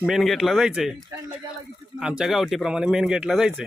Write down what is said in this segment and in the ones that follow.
Main गेटला जायचंय. आमच्या गावठीप्रमाणे मेन गेटला जायचंय.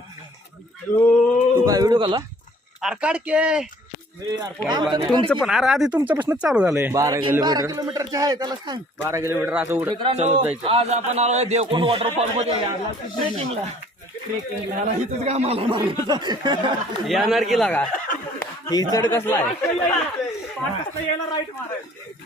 तू काय व्हिडिओ काढला? तुमचं पण अरे आधी तुमच्यापासूनच चालू झालंय. 12 किलोमीटर 12 किलोमीटरचे आहे त्याला सांग. 12 किलोमीटर आता उडत चालत जायचं. आज आपण आलो देवकोंड वॉटरफॉल मध्ये इथंच का मला मारायचं. येणार की लागा ही चढ कसला आहे?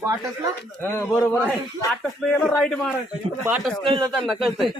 वाटच ना बरोबर आहे. राईट मारायचं. पाठच कळलं त्यांना कळतंय.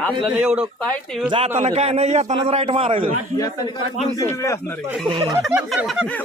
आपल्याला एवढं काय ते जाताना काय नाही येतानाच राईट मारायचं.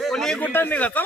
कोणी कुठं निघत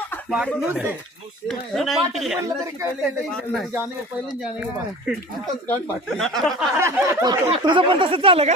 तुझं पण तसंच झालं का?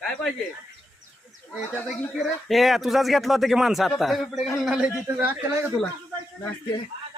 काय पाहिजे? ए तुझाच घेतला होता की माणसं आता. तुला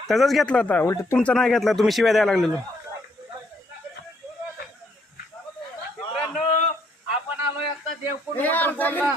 त्याचाच घेतला होता. उलट तुमचा नाही घेतला. तुम्ही शिव्या द्यायला लागलेलो. आपण आलोय आता देवकोंड वॉटरफॉलला.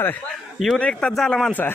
अरे येऊन 1 तास झाला माणसा.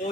काय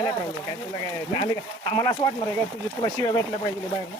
नाही प्रॉब्लेम. काय तुला काय झाले का? आम्हाला असं वाटणार आहे का तुला शिव्या भेटल्या पाहिजे बाहेर ना.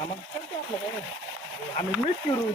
आम्हाला कळतं आपलं काय. आम्ही मीट करू.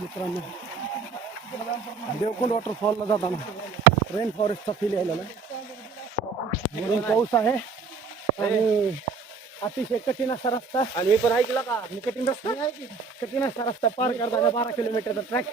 मित्रांनो देवकुंड वॉटरफॉलला जाताना रेन फॉरेस्टचा फील यायला वरून पाऊस आहे आणि अतिशय कठीण असा रस्ता. आणि मी पण ऐकलं का कठीण असा रस्ता पार करताना 12 किलोमीटरचा ट्रॅक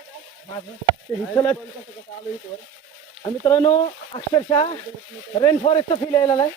ते चलत. मित्रांनो अक्षरशः रेन फॉरेस्टचा फील यायला आहे.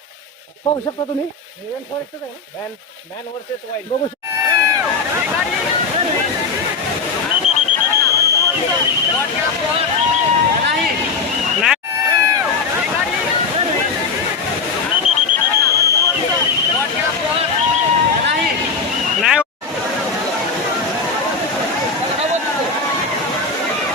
पाहू शकता तुम्ही रेन फॉरेस्टच आहे मॅन वर्सेस वाईल्ड बघू शकता.